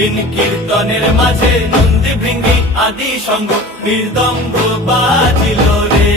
নবীন কীর্তনের মাঝে নন্দী ভৃঙ্গি আদি সঙ্গ মৃদঙ্গ বাজিল রে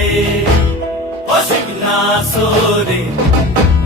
অসীম নাসরে।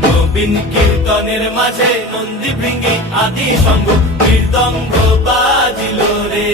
নবীন কীর্তনের মাঝে নন্দী ভৃঙ্গি আদি সঙ্গ মৃদঙ্গ বাজিল রে।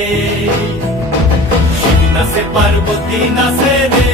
শিব নাচে পার্বতী নাচে রে,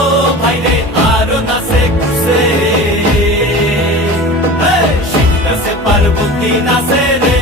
ও ভাই রে আরো নাচে খুশে। শিব নাচে পার্বতী নাচে রে,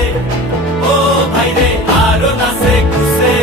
ও ভাই রে আরো নাচে খুশে।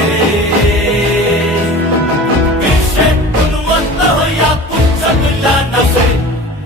বিশ্বের গুণবন্ত হইয়া পুচ্ছ তুল্লা নাচে,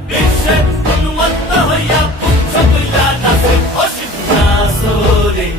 বিশ্বের গুণবন্ত হইয়া পুচ্ছ তুল্লা নাচে অসীম নাচরে।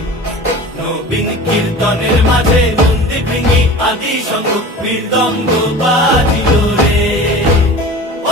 নবীন কীর্তনের মাঝে নন্দী ভৃঙ্গি আদি সঙ্গ মৃদঙ্গ বাজিল রে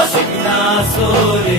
অসীম নাচরে।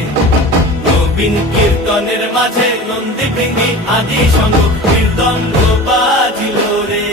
নবীন কীর্তনের মাঝে নন্দী ভৃঙ্গি আদি সঙ্গ মৃদঙ্গ বাজিল রে।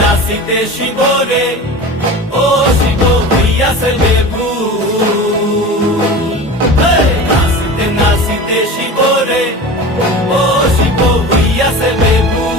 নাচিতে শিবরে, ও শিব হইয়াছে বেভুল। নাচিতে নাচিতে শিবরে, ও শিব হইয়াছে বেভুল।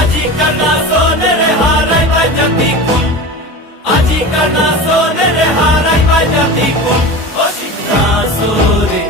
আজিকার নাচনের হারাই পাই জাতি কুল, আজিকার নাচনের হারাই পাই জাতি কুল অসীম নাচরে।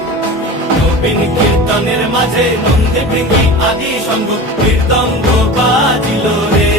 নবীন কীর্তনের মাঝে নন্দী ভৃঙ্গি আদি সঙ্গ মৃদঙ্গ বাজিল রে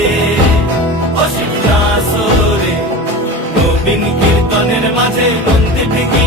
অসীম নাচরে। নবীন কীর্তনের মাঝে নন্দী ভৃঙ্গি